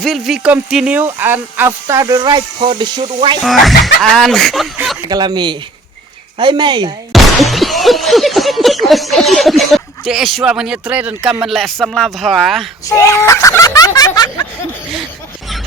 will we continue and after the right for the shoot white and kalami. Hey May. Joshua man ye trade and come and let some love her.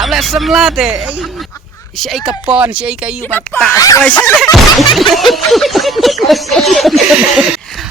Ham let some love de. Siya ay kapon, siya ay kayo magtaas.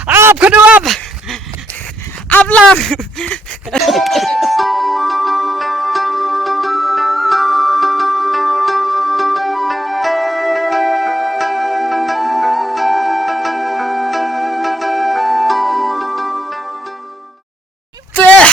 Up, kadu up. Up lang.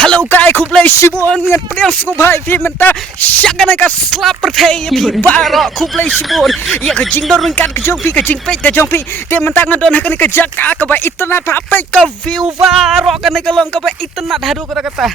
Hello guys, kublai sibuan ngat priang skubai fi menta syakana ka slap perthai pi baro kublai sibuan ya ka jingdor ringkat ka jongpi ka jingpet ka jongpi te menta ngadon hakani ka jaka ka ba itna pa pe ka view baro ka ne ka long ka ba itna hadu kata kata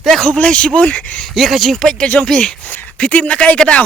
te kublai sibuan ya ka jingpet ka jongpi pitim na kai ka daw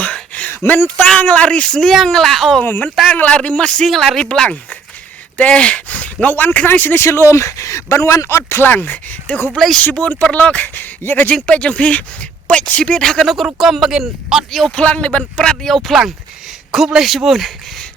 mentang lari sniang laong mentang lari masing lari belang te ngawan knang sini silum banwan ot plang te kublai sibun perlok ya ka jingpe jengpi pet sibit hakano kurukom bagin ot yo plang ni ban prat yo plang kublai sibun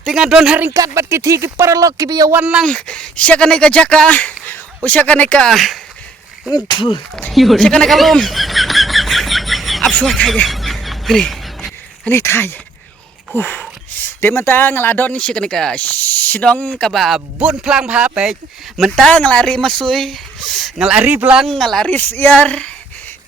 tingan don haringkat bat kiti ki perlok ki biya wanang syakane ka jaka usyakane ka syakane ka lum apsuat aja ani thai để mình ta ngala don ni sikane ka sinong ka ba bun plang ba pe mình ta ngalari masui ngalari blang ngalari siar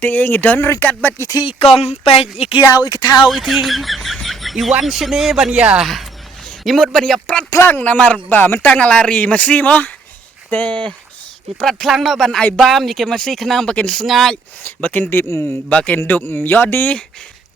te ngi don rikat bat iti kong pe ikiau ikitau iti iwan sini ban ya imut ban ya prat plang namar ba mình ta ngalari masi mo te ni prat plang no ban ai bam ni ke masi kenang bakin sengai bakin dip bakin dup yodi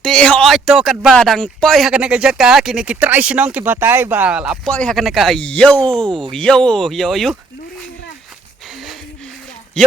ti hoy to kat badang poi hakane ka jaka kini ki try sinong ki batay bal apoy hakane ka yo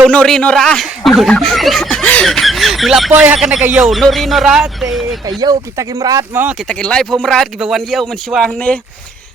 nori nora ila poi hakane ka yo nori nora te ka yo kita ki merat mo kita ki live home rat ki bawan yo men siwang ne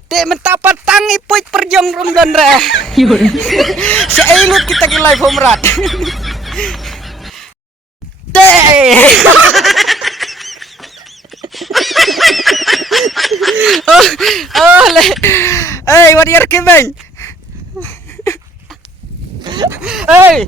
te mentapat tangi puj perjong rum don re sa elut kita ki live home rat te hey, what are you giving? Hey,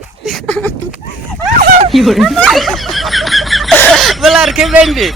belar giving di.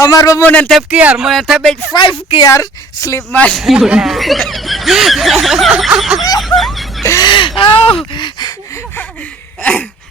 Amar mo tap kiar, mo tap 5 kiar sleep mas. Oh.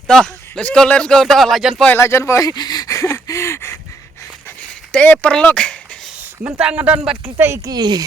Toh, let's go. Toh, lajan boy. Te perlok mentang ngadon bat kita iki.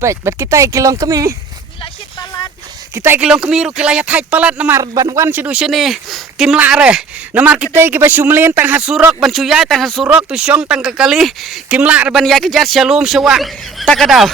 Baik, bat kita iki long kemi. Dilashit palat. Kita iki long kemi ru kilayat haj palat namar banwan sidu sini kimlare. Namar kita iki basumlin tang hasurok ban cuyai tang hasurok tu syong tang kekali kimlar ban ya kejar shalom sewa takadaw.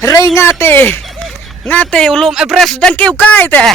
Rei ngate ulum ebres dan kiu kai teh.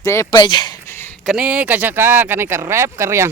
Tepej kani kajaka kani ka rap karyang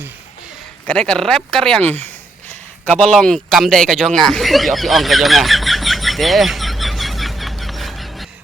kabolong kamdai ka jonga yo piong ka jonga te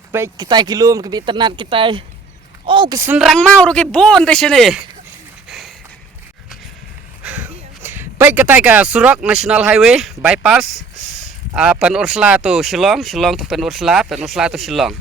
pej kita kilum ke internet kita oh kesenrang mau ro ke bon de sini pej kita ka Surok National Highway bypass Pen Ursula tu Shillong tu Pen Ursula tu Shillong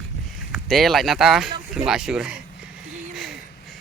te lai nata pimla syur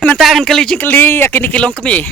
mantangan kali yakini kilong kami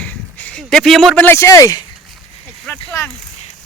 te piamur ban lai sei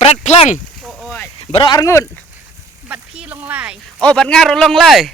prat plang baro arngun Bat pi long lai. oh bat ngaro long lai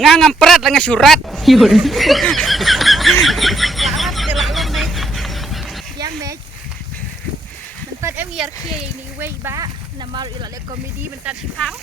ngangam prat lang surat Lalat me. Yang me. Mentat em yar kia ini wei ba namar ilale komedi mentat sipang.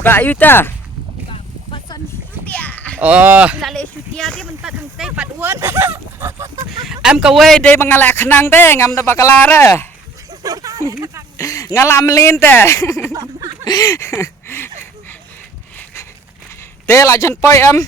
ba yuta Pasan sutia. oh Ilale sutia dia mentat hang teh pat won. em ka we de mangala khnang te ngam da bakalara ngalam lin te te la jan poi em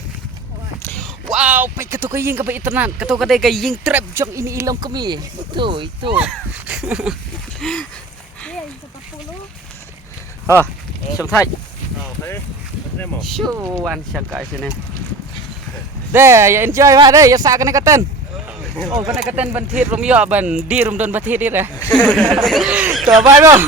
wow pe ketu ka ying ka ba itanan ketu ka de ka ying trap jong ini ilong kami itu Dia 40. oh sum thai Cuan syangka sini. Deh, ya enjoy pak deh, ya sak kena keten. Oh, kena keten bentit rum yo ban di rum don bentit di deh. Coba dong.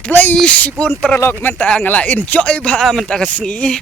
Play sipun perlok mentah ngala enjoy ba mentah kesengi.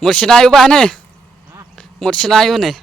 Mur senayu ba nih? Mur senayu nih.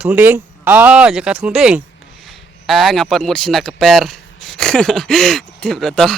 Thungding. Oh, jaka thungding. Ah, ngapat mur sena keper. Tip rato.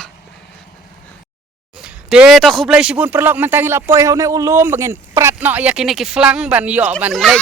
Te to kublai sibun perlok mentang ila poi haune ulum bangin prat no yakini ki flang ban yo ban leg.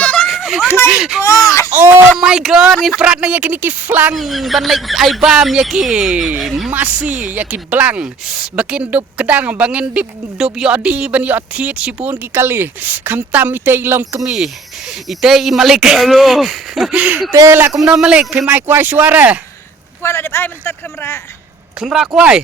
Oh my god, ngin prat na yakini ki flang ban leg aibam yaki masih yaki blang. Bakin dup kedang bangin dip dup yo di ban yo thit sibun ki kali. Khamtam ite ilong kemi. Ite i malik. Halo. Te la kumno malik phi mai kwai suara. Kuat ada ai mentat kamera. Kamera kwai.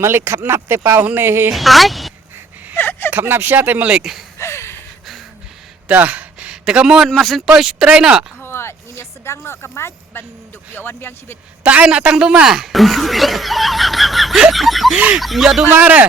Malik khắp nắp tê pao này ai khắp nắp xa tê Malik ta tê kamu masin poi train no Hoi, ini sedang no kemat ban duk yawan biang cibit. ta ai nak tang duma ya duma re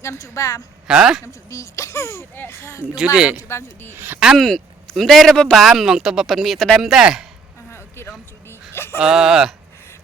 Ngam cuk bam. hả Ngam cuk di. Judi. Ngam cuk bam cuk di. am mdai re babam nong to bapan mi tadam ta Okey ngam cuk di.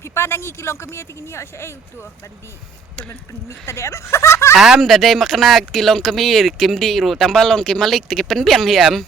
Pipa nangi kilong kemi tinggi ni saya tu bandi. Teman penmi tadam. am dadai makna kilong kemir kimdi ru tambalong ki Malik tiki penbiang hiam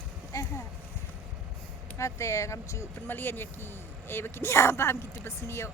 Ate ngam cuk penmalian yaki bakin ya paham gitu besniyo.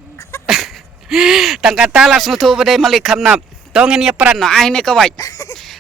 tang kata langsung tu badai Malik khắp nắp tongin ya peran no ai ne kawai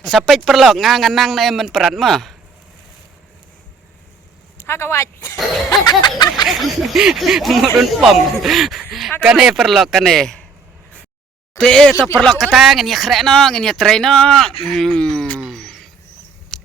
sapet perlok nganang na emen peran mah Ha kawat. mudun pom kane perlok kane te to perlok kata ngin ya krek no ngin ya trai no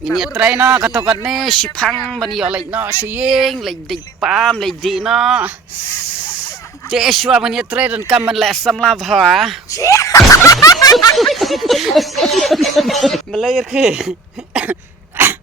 ngin ya trai no katokat ne sipang ban yo lek no siying lek dik pam lek di no te shwa ban ya trai dan kam man le sam la bha melayar ke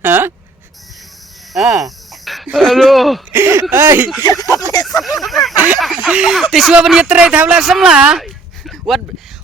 ha Halo. Hey. Tiswa ban ya trai thabla sam la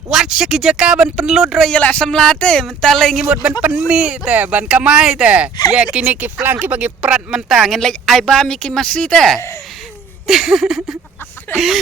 Wat syaki jaka ban penlud ro yala samlate mentale ngimut ban penmi te ban kamai te ya kini ki flang ki bagi prat mentang ngin lek ai ba mi ki masi te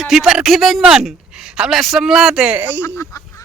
pipar ki ben man habla samlate ai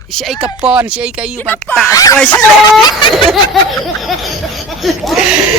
si ai kapon si ai kayu ban tak wes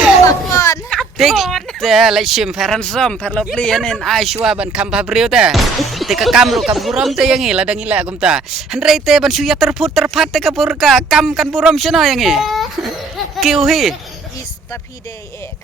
Kapon. Tik te lek sim feran som perlo bli nen ai shwa ban kam pabriu te te ka kam ru kam burom te yang ila dang ila kum ta handrai te ban suya terput terpat te ka pur ka kam kan burom sino yang i kiu hi Is tapi de ek.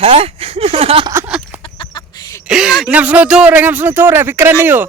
ha ngam snutore pikiran niyo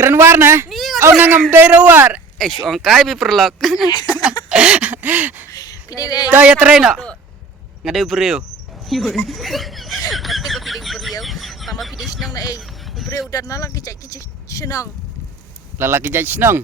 keren warna oh ngam daerah war ong kai bi perlok Pide ta ya traino ngadai beriu Nanti ko piding beriau. Tambah piding senang na beriau dan lagi cak kicik senang. lalaki jadi senang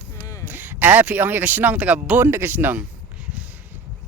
pi ong ya senang tega bon tega senang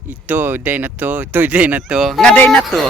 itu dai na to ngadai na to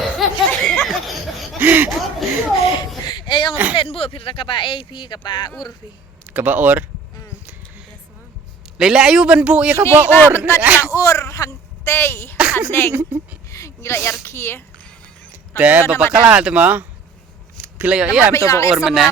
Ang len bu pira ka ba pi ka ba ur pi. kebaor Laila ayu ban bu ya kebaor Bentar ka ur hang tei haneng. Gila yarki. te bapak kalah te ma pila yo iya to baor mana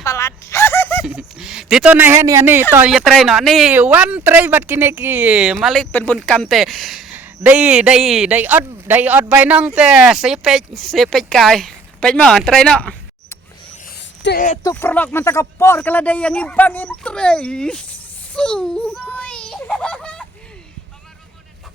dito na hen ya ni to ya try no ni one try bat kini ki Malik pen pun kam te dai od bai nang te sepej kai pej ma try no te to perlok man ta kapor kala dai yang ibangin try su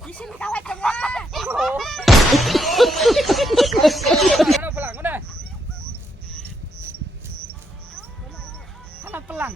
Di sini kawat kena. pelang udah pelang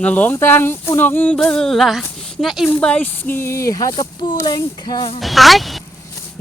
ngelong tang unong belah ngaimbay ski hakapuleng ka ay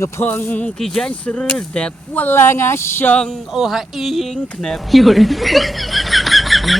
ngepong ki jan serdep wala ngasyong oh ha iying knep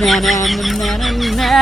na na na na na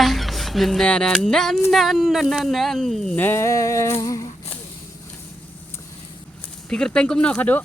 na na na na na na na pikir tengkum no kado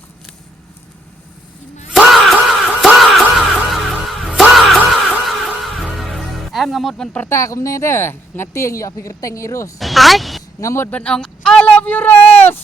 em ngamot ban perta kumne deh ngating ya pikir teng irus ay ngamot ban ong I love you Ros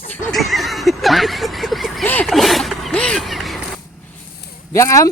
biang am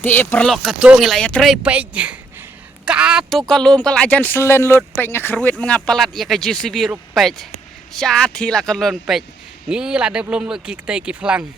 ti perlo kato ngilaya tray pej kato kalum kalajan selen lut pej ngakruit mengapalat ya ke JCB ru pej syati la kalon pej ngila de belum lu kikte ki flang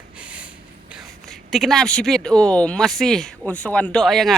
tikenap sibit oh masih unsuan do yang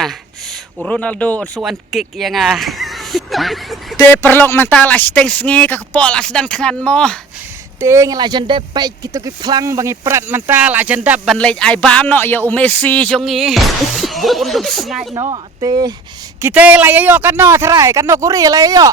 Ronaldo unsuan kick yang te perlok mental asteng sengi kakepol sedang tangan mo ting lajan depek gitu ki flang bangi prat mental lajan dap ban lej ai bam no ya Messi jongi bo unduk sngai no te kita layayo kan no terai kan no kuri layayo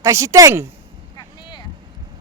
tai siteng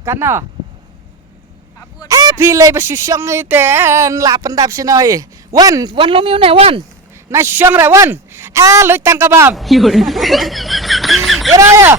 kan no pilih basyong iten la pendap sino wan lo miu ne wan na syong re wan lu tangkabam ira ya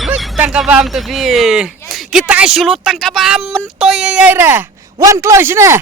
lu tangkabam tu bi kita sulu tangkabam mentoy ya ira wan close ne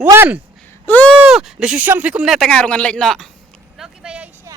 wan de syong pikum ne tangarungan lek no Loki baya isya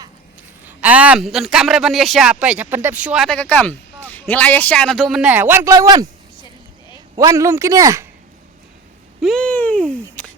don kamera ban ya siapa ya pendap suara ka kam ngelaya sya na do mene wan close wan lum kini ya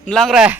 Melang ra.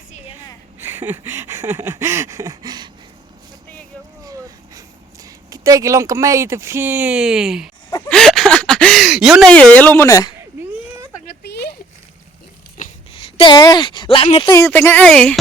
Kita kilong kemai tapi. Yo na ye lo mo na. Ni tangeti. Te, la ngeti tengah ai.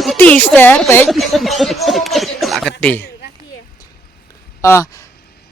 Putis te pe. La keti.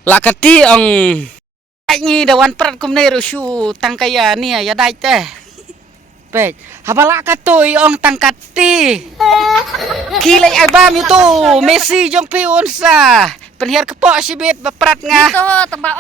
La keti ang ni dawan prat kum ne ru shu tangkaya ni ya dai te. Pej, habala katoy ong tangkati. Kilay ay bam ito, Messi jong piunsa. Penhiar kepo sibit baprat nga. Ito tembak.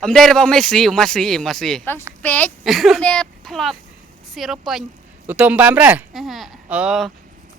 Amday bang Messi, masih. Tang pej, ne plop 0 point. Utom bam ra? Aha. Oh,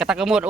kata kemut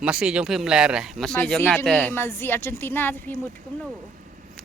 masih jong pim ler, masih jong ngate. Masih Argentina tapi mut kumno.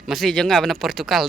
Masih jong ngabana Portugal.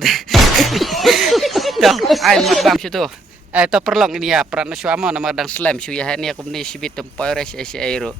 Tuh, ay magbam situ. To perlong ini ya peran suama nama dang slam su ya ni aku ni sibit tempoy res aero.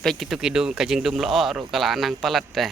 Pe kitu kidum kajing dum lo ro kala anang palat teh.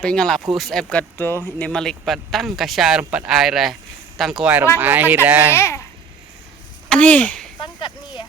Pe ngalap kus ep kato ini malik patang kasyar 4 air tang ko air air ani Tangkat ni ya.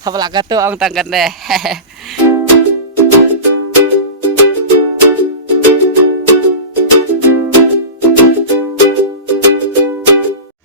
hafala kato ang tangkat deh.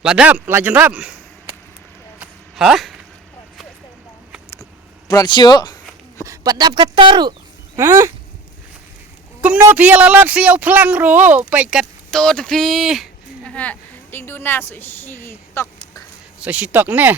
Ladap, lajen rap. Hah? Pratsyo. Padap kataru. Hah? Kumno pia lalot siau pelang ru. Pai kato tapi. Aha. Ding duna su shi tok. So sitok ne.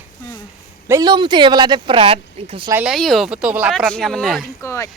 Lelum te bala de prat. Keslai layu betul bala prat ngamane. Dingkot.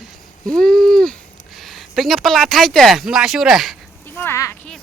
Pai ngapala thai te, mlasu ra. Dingla kit.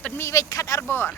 Pen mi wet kat arbor.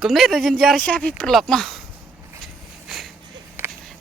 Kumne rajin jar syafi perlok mah.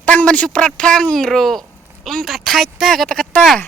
Tang man suprat pang ro. Langka taita kata-kata.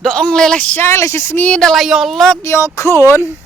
Doong lela syai le sisngi dala yolok yokun.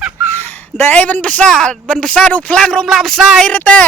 Dai ban besar du plang rom la besar te.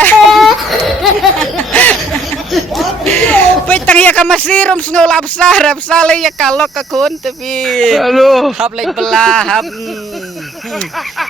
Petang ya kamasi rom sngo la besar le ya kalok kakun tapi. Aduh. Hap le belah hap.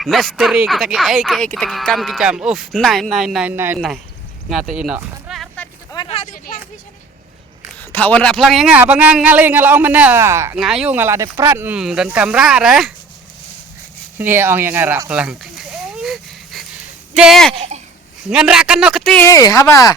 Misteri kita kita ki kam ki jam. Nai. Ngate ino. Pawan rak plang ya apa ngali ngalaong mana ngayu ngala de prat dan kamera re. Ni ong yang rak plang. De ngan rakan no keti haba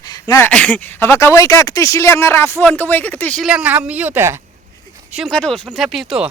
kawai ka keti siliang ngarafon kawai ka keti siliang hamiu ta. Sim kadu sebentar pitu.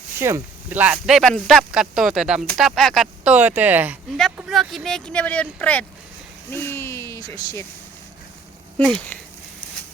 Sim dila dai bandap kato te dam dap kato te. Ndap kumno kine bade on pret. Ni so shit. Nih.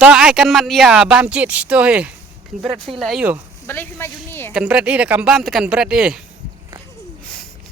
To ai kan mat ya bam jit sto he. Berat sila ayo. Balik si maju ni. Kan berat dah kambam tekan berat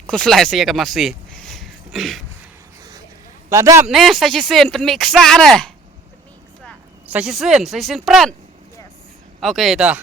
Kuslai saya ke masih. Ladap nih saya sin penmiksa dah. Pemiksa. Saya sin peran. Yes. Okey dah.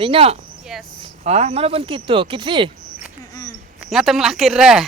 Ninya. Yes. Mana pun gitu. Kit fi. Mm-mm. Ngatam akhir dah.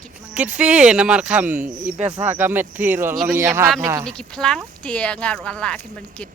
Kit mga. Kit fi namar kam ibesa kamet pi ro Ni long bang ya bam ha. ni kini plang dia ngaruh ala kin ban kit.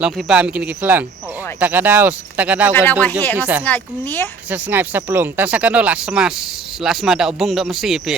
Long pi ba mikin ki flang. Oh. Takadaw ka dur jong Kadang pisa. ngai kum ni. Bisa sengai bisa pelung. Tan sakano lasma da ubung dak mesi pi.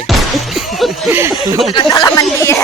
Kadang la mandi.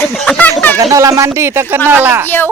Takano la mandi, takano la. Yo.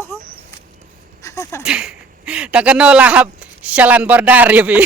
Takano la hab shalan bordar ya pi.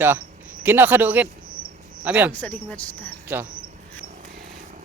Cah. Kina kaduk kit. Abiam. Seding berstar. Cah.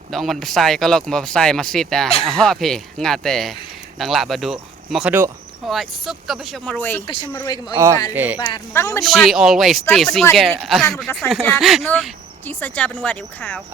Dong man besai kalau ke besai masjid ho pi ngate dang la badu. Mau kaduk. Oh, sup ka basyo marway. Sup ka siya marway mo Okay. bar. Tang benwa. She always tasting ke. Tang ruda saja no. Jing saja benwa di ukau.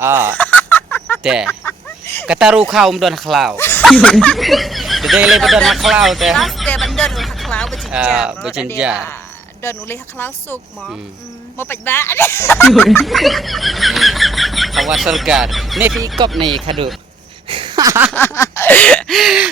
Teh. Kataru kau mdon khlau. Dede le bedon khlau teh. Tas te bandon khlau bejinja. Bejinja. Don ulih khlau suk mo. Mo paj ba. Kawat sergar. Ni fi kop ni kadu.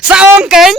Saong keng.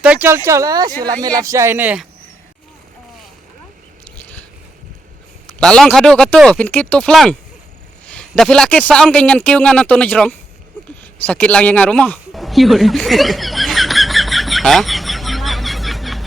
To col sulam milap syai ni. Lalong kadu katu pin kip tu flang. Da filakit saong keng ngan kiu ngan tu najrong. Sakit lang yang ngarumo. Ha?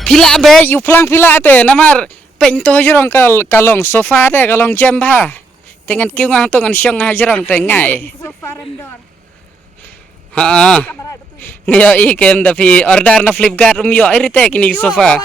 Pila be you flang pila te namar pen to jrong kalong sofa te kalong jam ba. Dengan kiu ngan tu ngan syong jrong te ngai. Sofa rendor. Ha. Ngayo iken tapi order na Flipkart yo irite kini sofa.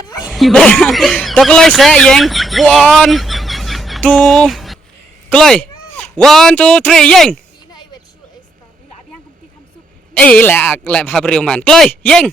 To kloy sa yeng 1 2 kloy 1 2 3 yeng. La habri man. Kloy yeng.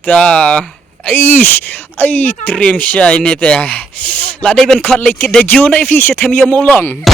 Ta ai trim shy ni te. La dai ben khot lek de ju na fi se them yo molong.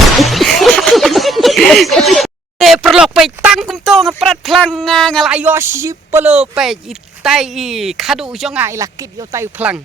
Perlok pe tang kum to ngaprat plang ngalayo si pelo pe itai khadu jonga ilakit yo tai plang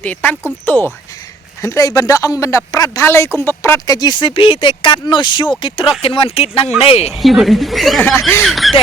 te tang kum to hendai benda ong benda prat bhalai kum prat ka GCP te kat no syu kitrok kin wan kit nang ne te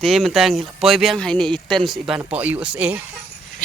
te mentang poi biang hai ni itens iban po USA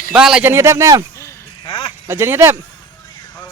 ba la jan yedap nem ha la jan yedap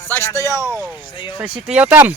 Sa situ yo tam.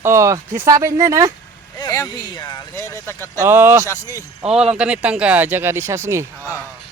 Oh, hisabe ne na. Oh, long kanit tangka jaga di syasngi.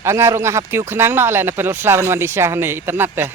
Angaru ngahap kiu kenang no ala na penur slawan wan di syah ne internet teh.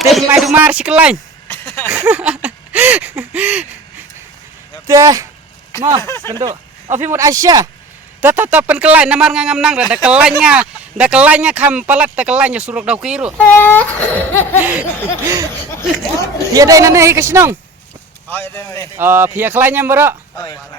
Teh mai dumar si kelain. Teh. Mo, kendo. Ofi mut Asia. Tetap pen kelain namar ngam nang da kelainnya kam palat da kelainnya suruk dau kiru. Dia dai nane hi kesinong. Pihak kelainnya bro.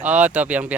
Oh, to piang.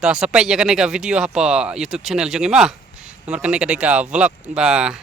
To sepet ya kene ka video apa YouTube channel jongi mah. Nomor kene ka vlog ba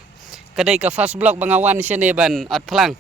kadai ka fast vlog bangawan sene ban at plang.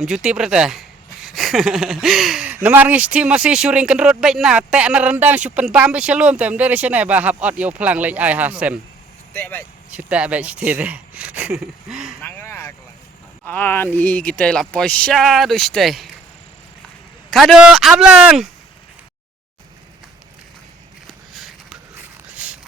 Amjuti berta. Namar ngisti masih syuring kenrut baik na tek na rendang supen bambe shalom tem dari sini bahap ot yo plang lek ai hasem tek baik suta baik stede ani kita la posya do ste kado ablang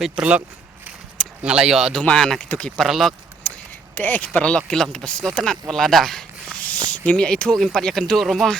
pit perlok ngalayo dumana kitu ki perlok tek perlok kilong ki bas ngotenat walada ngimia itu impat ya kenduk rumah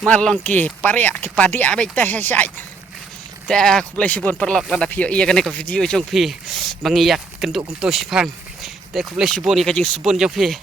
marlong ki paria ki padi abek teh syai teh aku boleh sibun perlok lada pio iya kene ke video jong pi bangiyak kenduk kum to sipang teh aku boleh sibun ka jing subun jong pi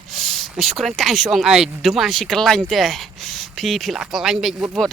syukuran kan syong ai duma si kelain teh pi la kelain bek but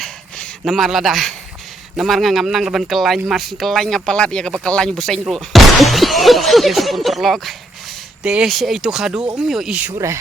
namar lada namar ngam nang ban kelain mars kelain ngapalat ya ka kelain busain ru sibun perlok teh itu kadu yo isura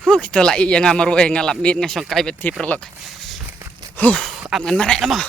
kita lai yang ngamar we ngalap mit ngasong kai beti perlok. Aman marek nama.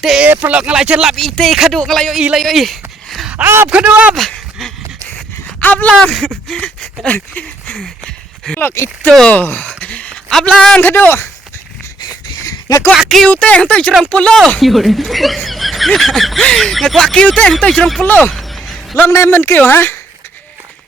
Te perlok ngalajar lap ite kadu ngalayo i. Ap kadu ap. Ap lang. Lok itu. Ablang kado. Ngaku akiu teh henteu curang pulo. Ngaku akiu teh henteu curang pulo. Long nemen kiu ha.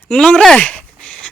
Melong reh.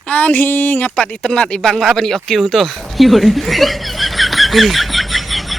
Anhi ngapat iternat ibang apa ni okiu tu.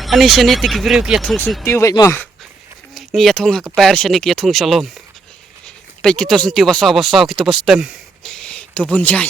Ani shani tik biriu ki yathung sentiu baik mo. Ngi yathung ha keper shani ki yathung shalom. Baik kita sentiu basau-basau kita postem. Tu bunjai.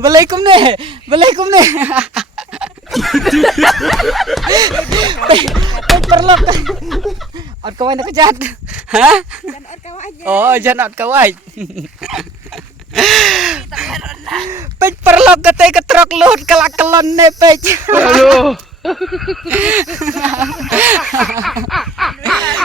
Balaikum ne. Perlok. Ot kawan nak kejat. Ha? Oh, jangan ot kawan. Pej perlok kate ketrok lut kelak kelon ne pej. Aduh.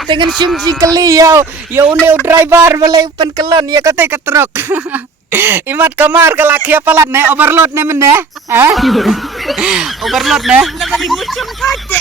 Dengan sim jingkeli ya une driver balai pen kelon ya kate ketrok. Imat kamar kelaki apalat ne overload ne mene. Ha? Overload ne. Lagi mucung kace.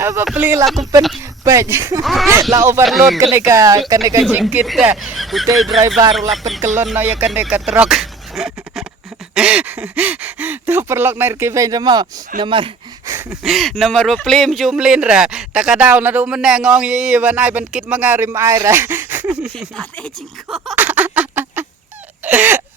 Apa beli laku pen pej. La overload kene ka jingkit dah. Utai driver la pen kelon no ya kene ketrok. Tu perlok nair kibay nama nomor plim jumlin ra takadaw na do menengong yi ban ai ban kit mangarim ai ra Ate jingko.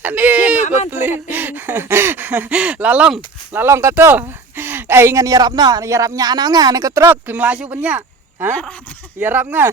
ani plim lalong ka to ngan yarapnya anak nga ne ketrok di Melayu punya ha yarap nga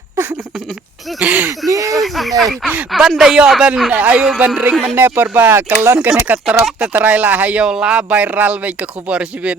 bandayo ban ayu ban ring mene perba kelon kene ketrok teterai lah hayo la viral baik ke kubur sibit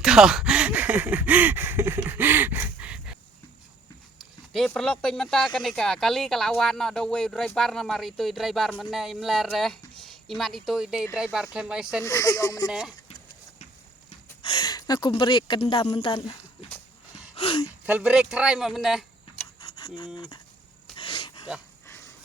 to di perlok pin mata kene ka kali kalawan no do we driver na mar itu driver mene imler iman itu ide driver claim license ko mene Aku beri kendam mentan. Kal break try mah mene. Dah.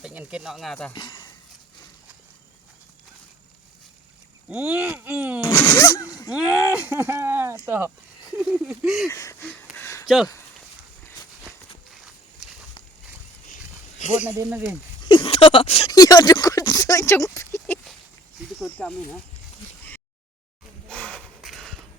Pengen kinok nga ta. Tuh. Chal. Buat na din. Ya dukut sejong. Dukut kami ha.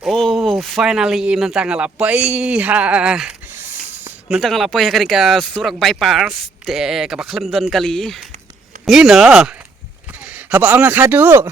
Oh, finally mentang lapai ha. Mentang lapai ha kanika surak bypass te kabaklem don kali. Ngina. Haba anga khadu.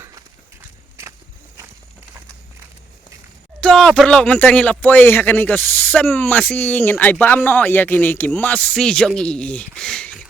To perlok mentangi lapai ha kanika sem masih ngin ai bam no ya kini ki masih jongi.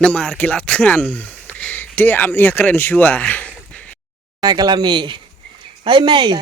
Namar kilatangan. Dia amnya keren syua. Hai kalami. Hai Mei.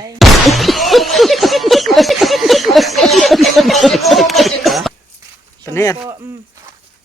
Bener.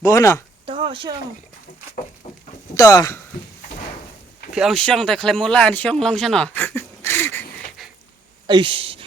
Boh na. Toh, syang. Toh. Piang syang ta klemulan syang long sana. Aish.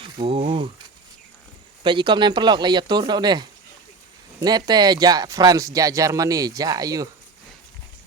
Pe ikom nem perlok la ya tur no deh. Nete ja France ja Germany ja ayu.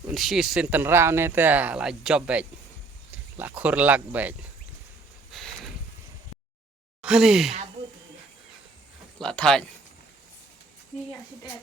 Un shi sinten rau nete la job bet. La kurlak bet. Ani. La thai.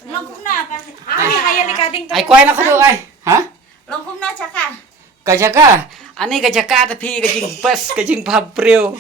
Long khúc nào ba? Ai hay ni kading Ai quay na khadu ai. Ha? Long khúc nào chắc à? Kajaka. Ani kajaka tapi kajing bus kajing pabreu.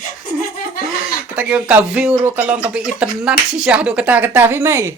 Kita kyo ka view ro kalong kapi itenan si syahdu kata-kata vi mai.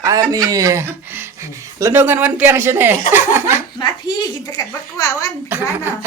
Ani. Lendongan wan piang sini. Mà thi in dekat bakwawan pirana.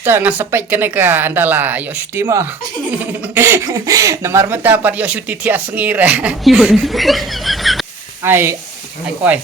Tangan sepet kene ka andala yo syuti mah. Namar mata par yo syuti tia sengir. Ai koi.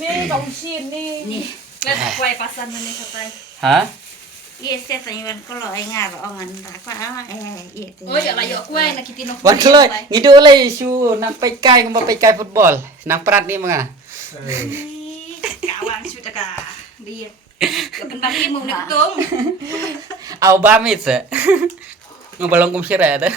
Ni dong xin ni. Ni. Let quay pasan ni katay. Ha? Iya set iwan kalau ai ngar ongan apa iya. Oh, ya lah yo quay na kitino. Wan keloi ngidu oleh su nang pei kai ngomba pei kai football. Nang perat ni mga. Kawan sudah ka. Dia. Kepenbagi mau nak tung. Au ba mit se. Ngomba long kum sira ada.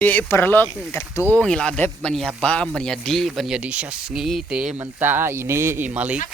Perlok katung iladep bania bam bania di syasngi te menta ini imalik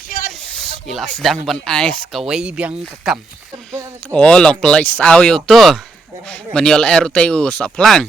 ila sedang ban ais kawai biang kekam. Oh long play sao yo tu. Baniol air tu saplang.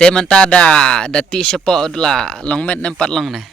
Te menta da ti sepo la long met nempat long ne.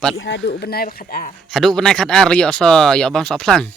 Pat hadu benai bakat ar. Hadu benai kat ar yo so yo bang saplang.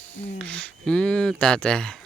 Ta te.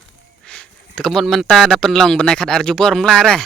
Tekemut menta dapat long benai kat ar jubor melareh.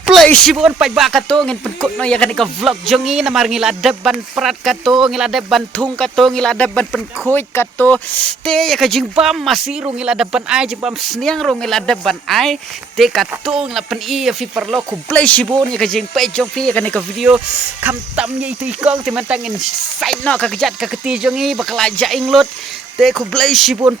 Play sibon pai ba kato ngin penkut no ya kan ka vlog jongi na mar ngila deban prat kato ngila deban tung kato ngila deban penkuit kato te ya ka jingbam masiru ngila deban ai jingbam sniang ro ngila deban ai te kato ngila pen i fi perlo ku play sibon ya ka jing pai jong fi kan ka video kam tam ye itu ikong te mantangin sai no ka kejat ka keti jongi bakal aja inglot te ku play sibon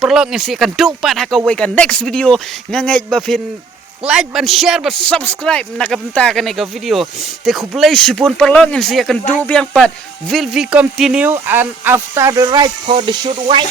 perlo ngin si kan dupat ha ka we kan next video ngangej ba fin like ban share ban subscribe nakabenta kan ega video te kublay sipun perlongin siya kan do biang pat will we continue and after the right for the shoot white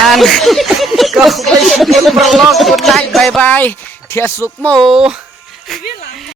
and kublay sipun perlong good night bye bye tiasuk mo